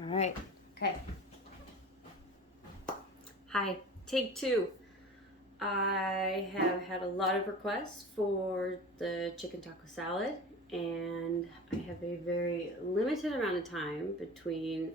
All right. Okay. Hi. Take two. I have had a lot of requests for the chicken taco salad, and I have a very limited amount of time between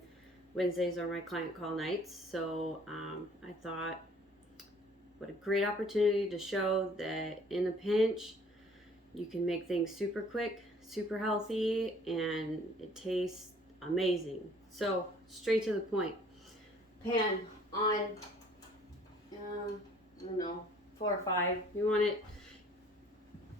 Wednesdays are my client call nights. So I thought, what a great opportunity to show that in a pinch, you can make things super quick, super healthy, and it tastes amazing. So, straight to the point. Pan on, I don't know, 4 or 5.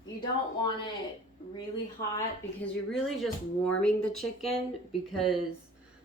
You don't want it really hot because you're really just warming the chicken, because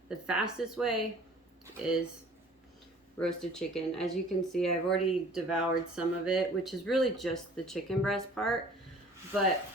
the fastest way is roasted chicken. As you can see, I've already devoured some of it, which is really just the chicken breast part. But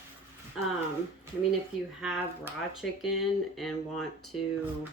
I mean, if you have raw chicken and want to,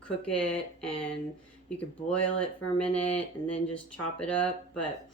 cook it, and you could boil it for a minute and then just chop it up. But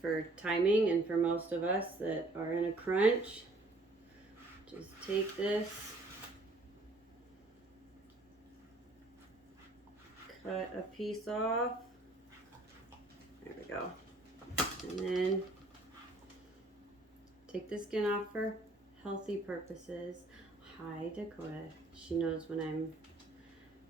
for timing and for most of us that are in a crunch, just take this, cut a piece off. There we go. And then take the skin off for healthy purposes. Hi, Dakota. She knows when I'm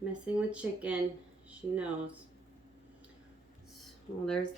messing with chicken. She knows. Well, there's,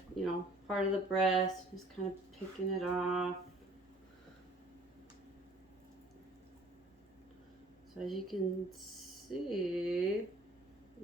part of the breast. Just kind of picking it off. So as you can see,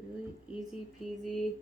really easy peasy.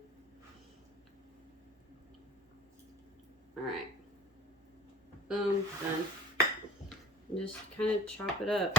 All right. Boom, done. And just kind of chop it up.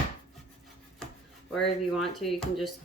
Or if you want to, you can just,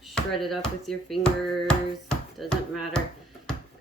shred it up with your fingers. Doesn't matter.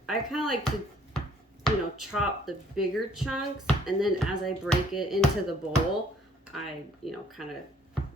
I kind of like to, chop the bigger chunks, and then as I break it into the bowl, I, kind of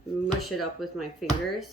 mush it up with my fingers.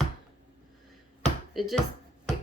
It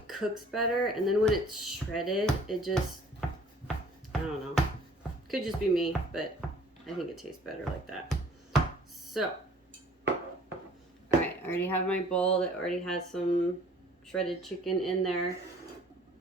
cooks better, and then when it's shredded, it just, I don't know. Could just be me, but I think it tastes better like that. So, I already have my bowl that already has some shredded chicken in there.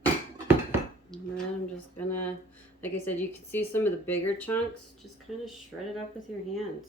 And then I'm just gonna, like I said, you can see some of the bigger chunks. Just kind of shred it up with your hands.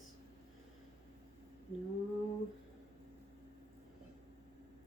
No,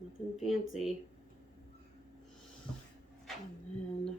nothing fancy. And then,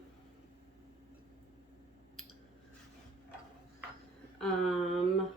I'm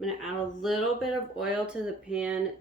gonna add a little bit of oil to the pan,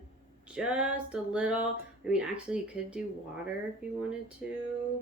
just a little. I mean, actually you could do water if you wanted to,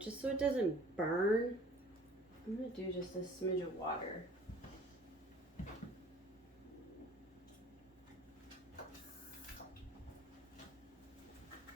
just so it doesn't burn. I'm gonna do just a smidge of water.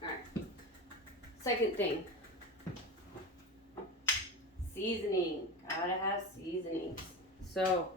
All right, second thing, seasoning. Gotta have seasonings. So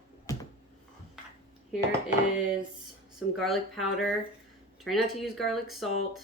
here is some garlic powder. Try not to use garlic salt.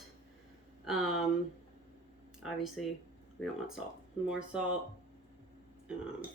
Obviously, we don't want salt. The more salt, the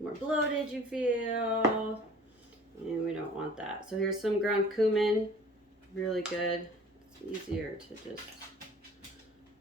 more bloated you feel, and we don't want that. So here's some ground cumin. Really good. It's easier to just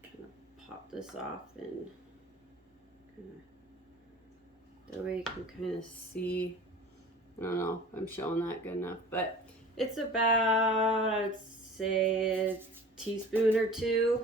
kind of pop this off, and that way you can kind of see. I don't know if I'm showing that good enough, but it's about, I would say, a teaspoon or 2.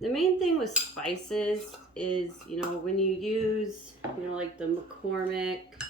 The main thing with spices is, when you use, like the McCormick,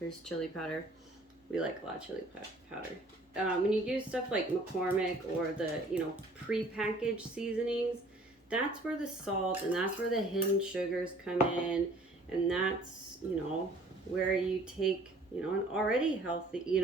here's chili powder. We like a lot of chili powder. When you use stuff like McCormick or the, pre-packaged seasonings, that's where the salt and that's where the hidden sugars come in. And that's, where you take, an already healthy,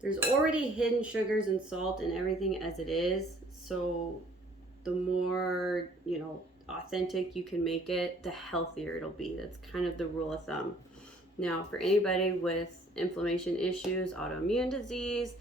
there's already hidden sugars and salt in everything as it is. So the more, authentic you can make it, the healthier it'll be. That's kind of the rule of thumb. Now, for anybody with inflammation issues, autoimmune disease,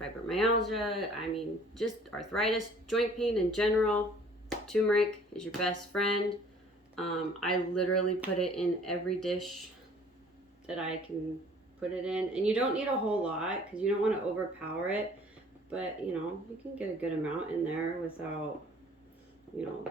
fibromyalgia, just arthritis, joint pain in general, turmeric is your best friend. I literally put it in every dish that I can put it in. And you don't need a whole lot because you don't want to overpower it. But, you know, you can get a good amount in there without, you know,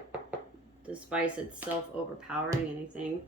the spice itself overpowering anything.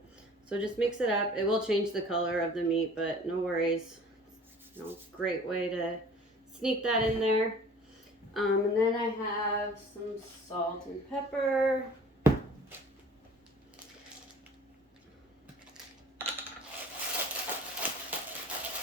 So just mix it up. It will change the color of the meat, but no worries. You know, great way to sneak that in there. And then I have some salt and pepper.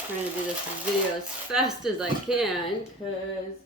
Trying to do this video as fast as I can because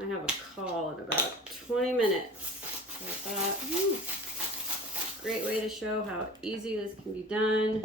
I have a call in about 20 minutes. So I thought, great way to show how easy this can be done.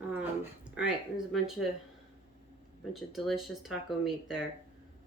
All right, there's a bunch of delicious taco meat there.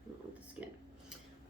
I don't want the skin.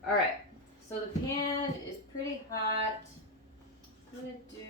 All right, so the pan is pretty hot. I'm gonna do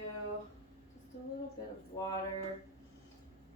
just a little bit of water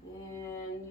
and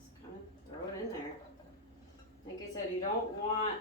just kind of throw it in there. Like I said, you don't want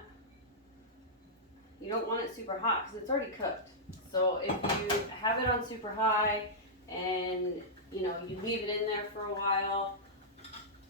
it super hot because it's already cooked. So if you have it on super high and you know you leave it in there for a while,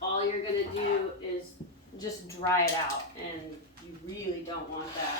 all you're gonna do is just dry it out, and you really don't want that.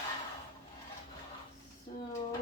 So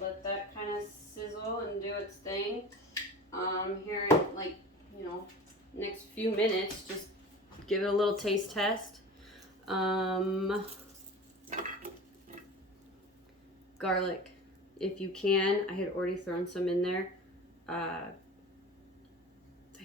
let that kind of sizzle and do its thing. Here in like, you know, next few minutes, just give it a little taste test. Garlic, if you can. I had already thrown some in there. I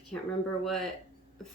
can't remember what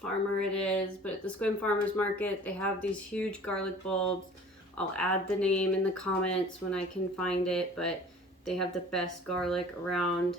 farmer it is, but at the Squim Farmers Market, they have these huge garlic bulbs. I'll add the name in the comments when I can find it, but they have the best garlic around.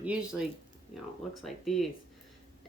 Usually, you know, it looks like these.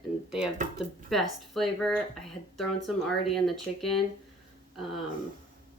And they have the best flavor. I had thrown some already in the chicken,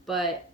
but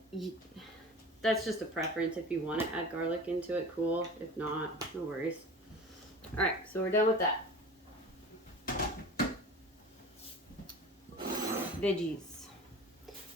that's just a preference. If you want to add garlic into it, cool. If not, no worries. All right, so we're done with that. Veggies.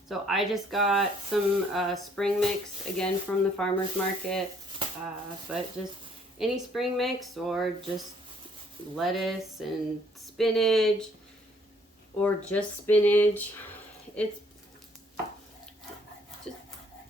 So I just got some spring mix, again from the farmer's market, but just any spring mix or just lettuce and spinach or just spinach. It's just,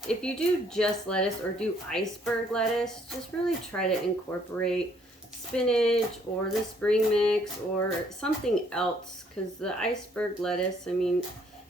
if you do just lettuce or do iceberg lettuce, just really try to incorporate spinach or the spring mix or something else, because the iceberg lettuce, I mean,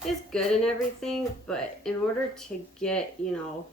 is good and everything, but in order to get, you know,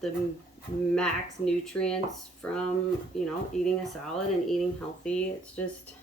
the max nutrients from, you know, eating a salad and eating healthy, it's just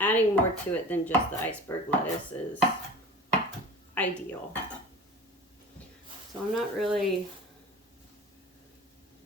adding more to it than just the iceberg lettuce is ideal. So I'm not really,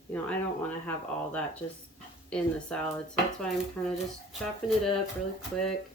you know, I don't want to have all that just in the salad, so that's why I'm kind of just chopping it up really quick.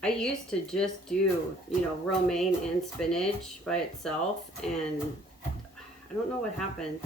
I used to just do, you know, romaine and spinach by itself, and I don't know what happened.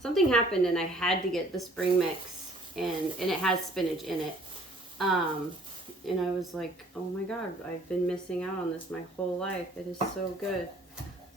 Something happened and I had to get the spring mix, and it has spinach in it. And I was like, oh my God, I've been missing out on this my whole life. It is so good.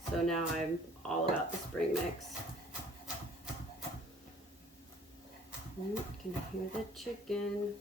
So now I'm all about the spring mix. You can hear the chicken.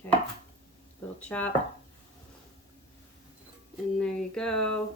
Okay, little chop, and there you go.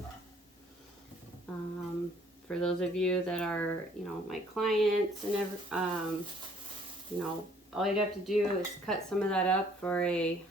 For those of you that are, you know, my clients and you know, all you'd have to do is cut some of that up for a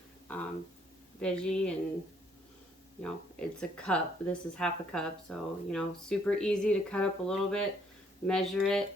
veggie, and you know, it's a cup. This is half a cup, so you know, super easy to cut up a little bit, measure it,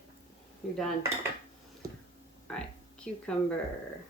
you're done. All right, cucumber.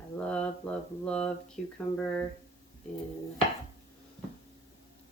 I love, love, love cucumber in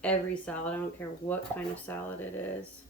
every salad. I don't care what kind of salad it is.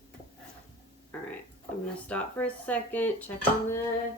All right, I'm gonna stop for a second, check on the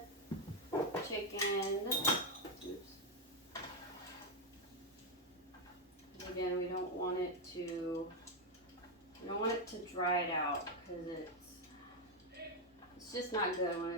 chicken. Oops. Again, we don't want it to dry it out, because it's just not good when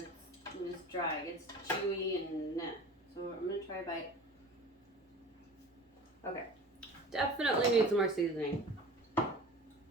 it's dry. It gets chewy and nah. So I'm gonna try a bite. Okay, definitely need some more seasoning.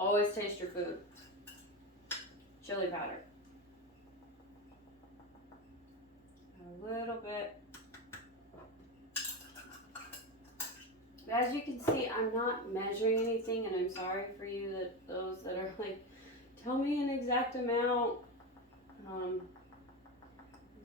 Always taste your food. Chili powder. A little bit. As you can see, I'm not measuring anything, and I'm sorry for you those that are like, tell me an exact amount.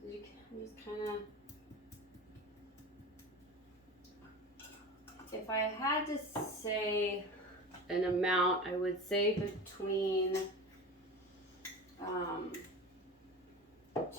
You can just kind of. If I had to say an amount, I would say between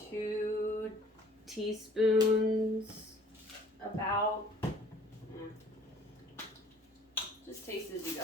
2 teaspoons, about. Just taste as you go.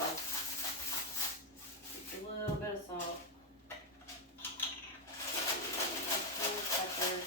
Just a little bit of salt. Pepper.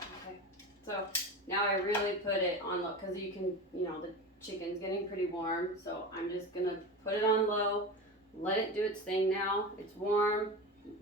Okay, so now I really put it on low because you can, the chicken's getting pretty warm. So I'm just gonna put it on low, let it do its thing now. It's warm.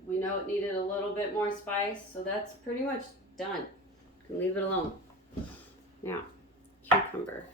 We know it needed a little bit more spice, so that's pretty much done. You can leave it alone. Now, cucumber.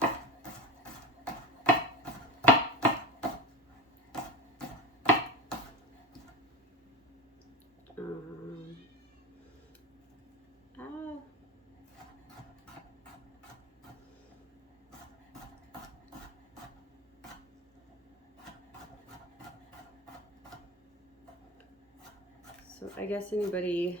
So I guess anybody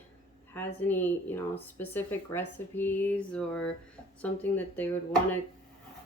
has any, specific recipes or something that they would want to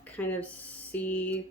kind of see,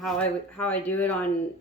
how I do it on,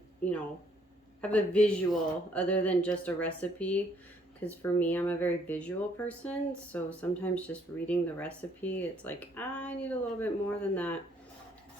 have a visual other than just a recipe. Because for me, I'm a very visual person, so sometimes just reading the recipe, it's like, I need a little bit more than that.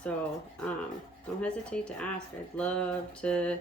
So don't hesitate to ask. I'd love to,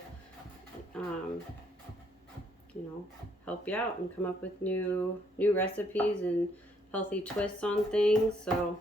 help you out and come up with new recipes and healthy twists on things. So,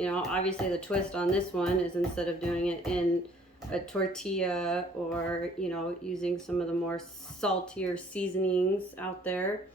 obviously the twist on this one is instead of doing it in a tortilla or, using some of the more saltier seasonings out there,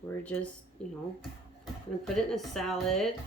we're just, gonna put it in a salad,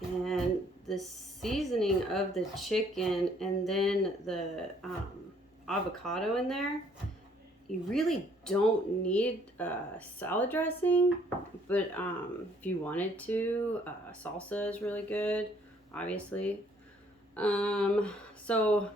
and the seasoning of the chicken and then the avocado in there. You really don't need salad dressing, but if you wanted to, salsa is really good, obviously. So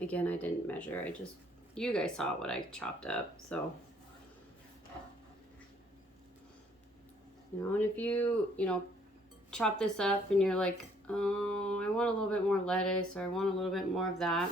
again, I didn't measure. You guys saw what I chopped up. So, and if you, chop this up and you're like, oh, I want a little bit more lettuce, or I want a little bit more of that,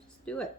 just do it.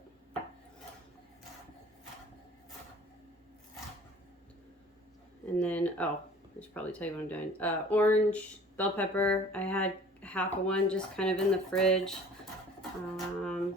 And then, I should probably tell you what I'm doing. Orange, bell pepper. I had half of one just kind of in the fridge.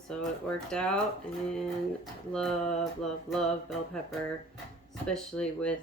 So it worked out. And love, love, love bell pepper, especially with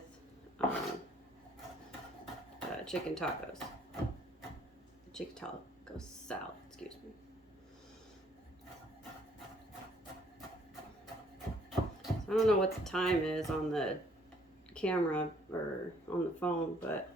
chicken tacos. Chicken taco salad, excuse me. So I don't know what the time is on the camera or on the phone, but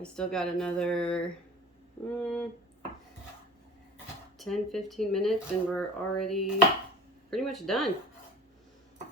I still got another 10-15 minutes and we're already pretty much done. All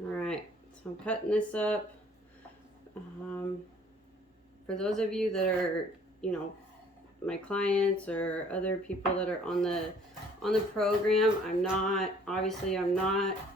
right, so I'm cutting this up. For those of you that are, my clients or other people that are on the program, I'm not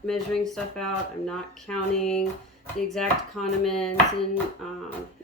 measuring stuff out. I'm not counting the exact condiments and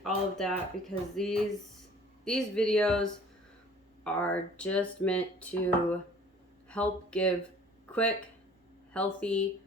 all of that, because these videos are just meant to help give quick, healthy,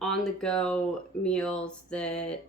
on-the-go meals that,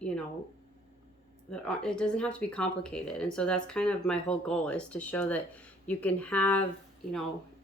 it doesn't have to be complicated. And so that's kind of my whole goal, is to show that you can have,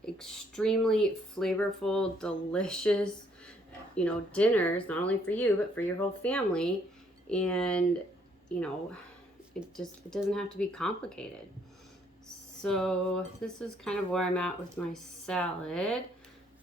extremely flavorful, delicious, dinners, not only for you, but for your whole family. And, it doesn't have to be complicated. So this is kind of where I'm at with my salad.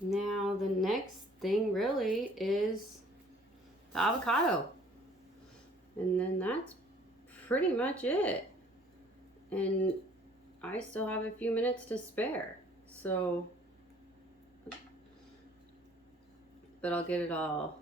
Now the next thing really is the avocado. And then that's pretty much it. And I still have a few minutes to spare. So, but I'll get it all,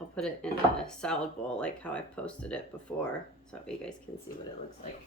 I'll put it in a salad bowl like how I posted it before, so you guys can see what it looks like.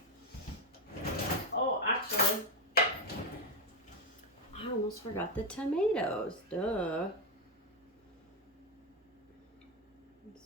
Oh, actually, I almost forgot the tomatoes. Duh.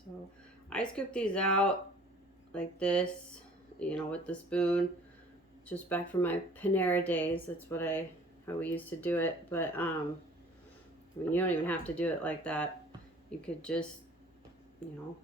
So I scoop these out like this, you know, with the spoon. Just back from my Panera days. That's how we used to do it. But I mean, you don't even have to do it like that. You could just, you know,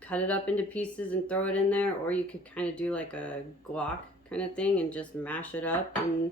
cut it up into pieces and throw it in there, or you could kind of do like a guac kind of thing and just mash it up and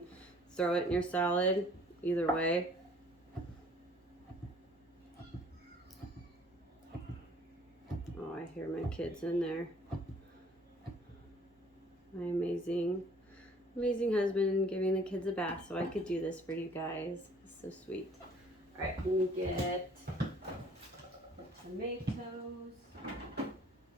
throw it in your salad. Either way. Oh, I hear my kids in there. My amazing husband giving the kids a bath so I could do this for you guys. It's so sweet. All right, let me get the tomatoes.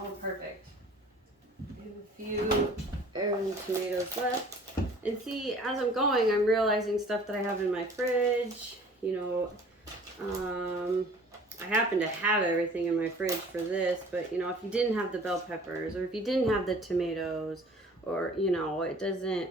Oh, perfect. I have a few tomatoes left. And see, as I'm going, I'm realizing stuff that I have in my fridge. You know, I happen to have everything in my fridge for this, but you know, if you didn't have the bell peppers, or if you didn't have the tomatoes, or you know, it doesn't,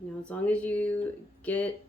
you know, as long as you get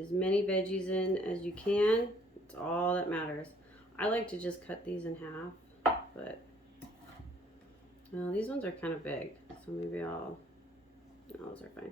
as many veggies in as you can, it's all that matters. I like to just cut these in half, but well, these ones are kind of big, so maybe no, those are fine.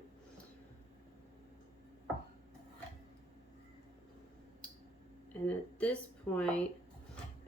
And at this point,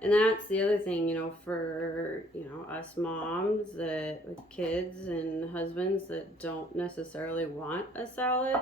and that's the other thing, you know, for, you know, us moms that with kids and husbands that don't necessarily want a salad,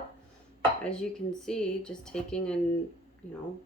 as you can see, just taking an, you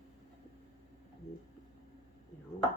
know,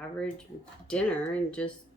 average dinner and just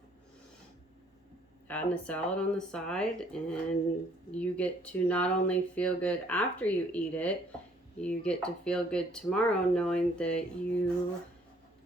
adding a salad on the side, and you get to not only feel good after you eat it, you get to feel good tomorrow knowing that you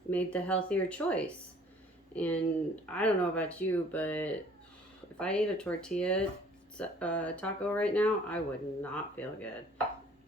made the healthier choice. And I don't know about you, but if I ate a tortilla taco right now, I would not feel good.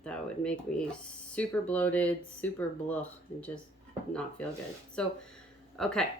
That would make me super bloated, super blah, and just not feel good. So, okay,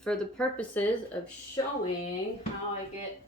for the purposes of showing how I get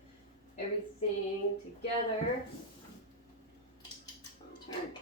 everything together, I'll turn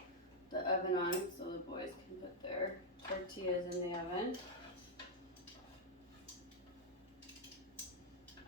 the oven on so the boys can put their tortillas in the oven.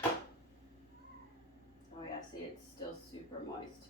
Oh yeah, see, it's still super moist.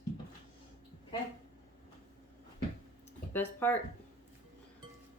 Okay. Best part,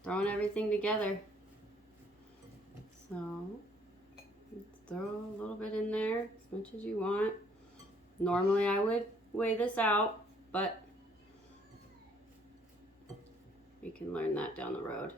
throwing everything together. So let's throw a little bit in there, as much as you want. Normally I would weigh this out, but you can learn that down the road.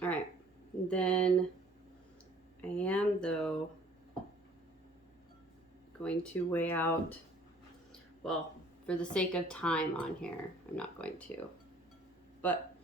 All right, then I am though going to weigh out, well, for the sake of time on here, I'm not going to, but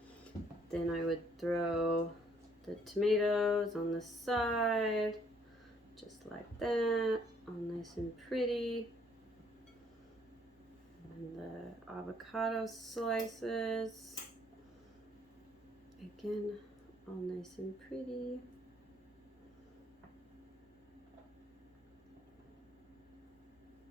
then I would throw the tomatoes on the side, just like that, all nice and pretty. And the avocado slices, again, all nice and pretty.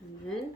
And then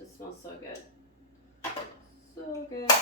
it smells so good. So good.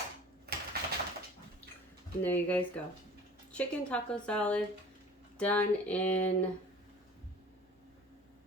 And there you guys go. Chicken taco salad done in,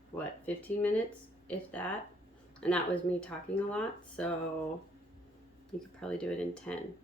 what, 15 minutes, if that. And that was me talking a lot, so you could probably do it in 10.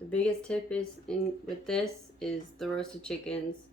The biggest tip with this is the roasted chickens.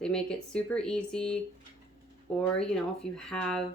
They make it super easy. Or, you know, if you have,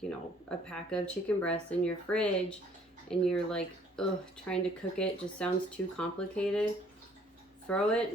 you know, a pack of chicken breasts in your fridge and you're like, ugh, trying to cook it just sounds too complicated, throw it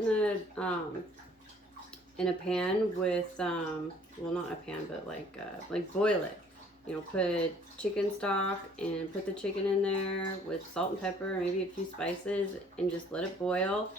in a pan with, well, not a pan, but like boil it. You know, put chicken stock and put the chicken in there with salt and pepper, maybe a few spices, and just let it boil.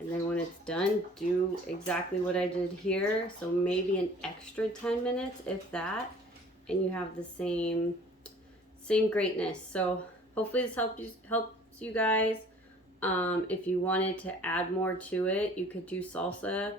And then when it's done, do exactly what I did here. So maybe an extra 10 minutes, if that, and you have the same greatness. So hopefully this helps you guys. If you wanted to add more to it, you could do salsa.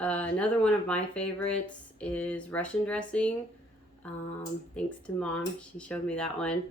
Another one of my favorites is Russian dressing. Thanks to Mom, she showed me that one.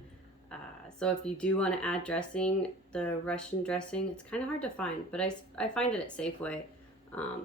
So if you do want to add dressing, the Russian dressing, it's kind of hard to find, but I find it at Safeway.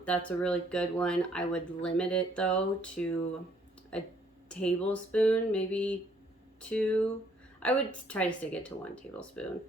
That's a really good one. I would limit it though to a tablespoon, maybe 2. I would try to stick it to 1 tablespoon,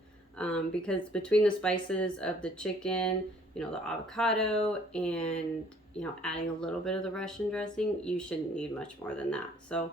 because between the spices of the chicken, you know, the avocado, and, you know, adding a little bit of the Russian dressing, you shouldn't need much more than that. So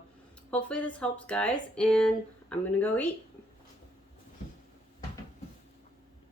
hopefully this helps, guys, and I'm gonna go eat.